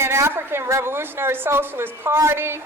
Pan-African Revolutionary Socialist Party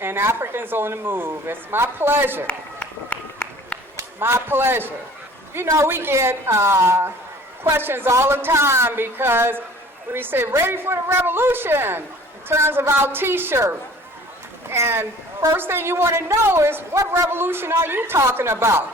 and Africans on the Move. It's my pleasure. My pleasure. You know, we get questions all the time because we say, ready for the revolution, in terms of our t-shirt. And first thing you want to know is, what revolution are you talking about?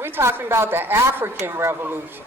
We're talking about the African Revolution.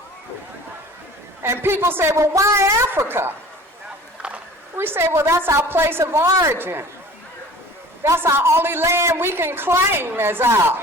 And people say, well, why Africa? We say, well, that's our place of origin. That's our only land we can claim as ours.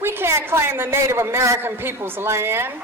We can't claim the Native American people's land.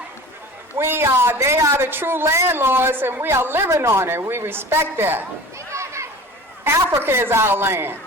They are the true landlords, and we are living on it. We respect that. Africa is our land,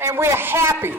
and we're happy.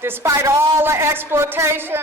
Despite all the exploitation,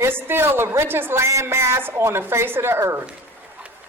it's still the richest landmass on the face of the earth.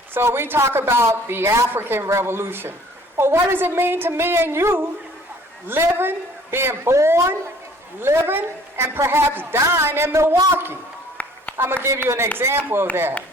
So we talk about the African Revolution. Well, what does it mean to me and you, living, being born, living, and perhaps dying in Milwaukee? I'm going to give you an example of that.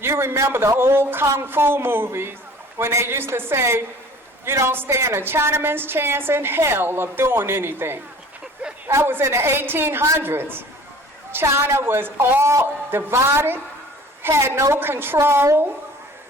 You remember the old Kung Fu movies when they used to say, you don't stand a Chinaman's chance in hell of doing anything. That was in the 1800s. China was all divided, had no control.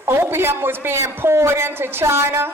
Opium was being poured into China.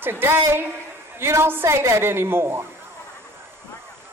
Today, you don't say that anymore.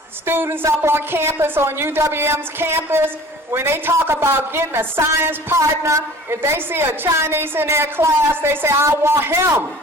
Students up on campus, on UWM's campus, when they talk about getting a science partner, if they see a Chinese in their class, they say, I want him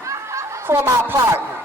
for my partner.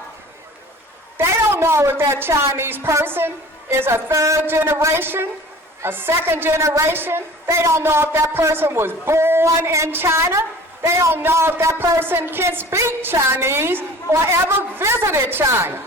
They don't know if that Chinese person is a third generation, a second generation. They don't know if that person was born in China. They don't know if that person can speak Chinese or ever visited China.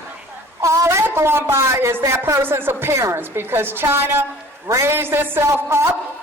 All they're going by is that person's appearance, because China raised itself up,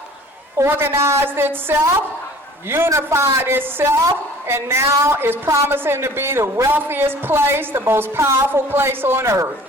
organized itself, unified itself, and now is promising to be the wealthiest place, the most powerful place on earth.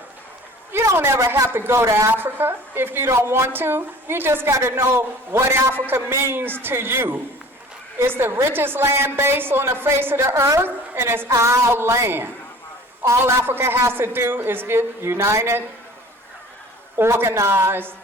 You don't ever have to go to Africa if you don't want to. You just got to know what Africa means to you. It's the richest land base on the face of the earth, and it's our land. All Africa has to do is get united, organized,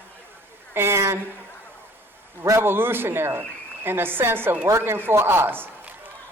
and revolutionary in the sense of working for us.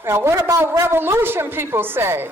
Now, what about revolution, people say?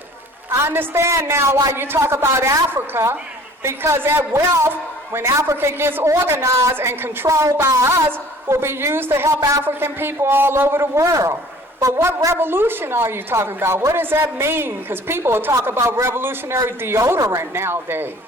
I understand now why you talk about Africa, because that wealth, when Africa gets organized and controlled by us, will be used to help African people all over the world. But what revolution are you talking about? What does that mean? Because people talk about revolutionary deodorant nowadays.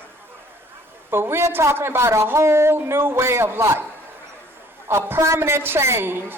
But we're talking about a whole new way of life, a permanent change,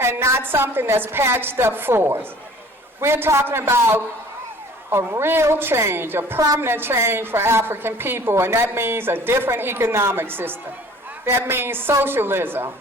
and not something that's patched up for us. We're talking about a real change, a permanent change for African people, and that means a different economic system. That means socialism.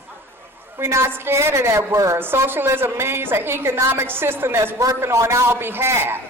We're not scared of that word. Socialism means an economic system that's working on our behalf.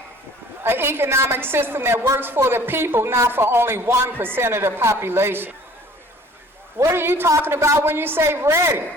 An economic system that works for the people, not for only 1% of the population. What are you talking about when you say ready?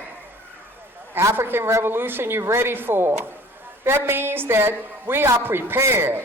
African Revolution, you ready for? That means that we are prepared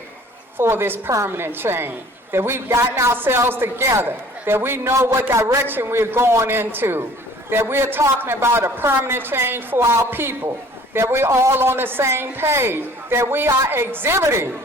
for this permanent change, that we've gotten ourselves together, that we know what direction we're going into, that we're talking about a permanent change for our people, that we're all on the same page, that we are exhibiting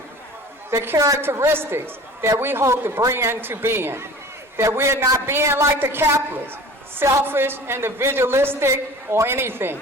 the characteristics that we hope to bring into being, that we're not being like the capitalists, selfish, individualistic, or anything.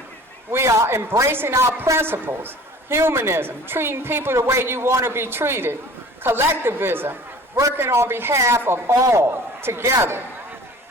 We are embracing our principles, humanism, treating people the way you want to be treated, collectivism, working on behalf of all together,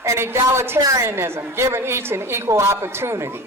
and egalitarianism, giving each an equal opportunity.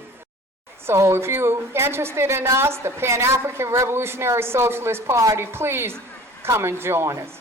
So if you're interested in us, the Pan-African Revolutionary Socialist Party, please come and join us.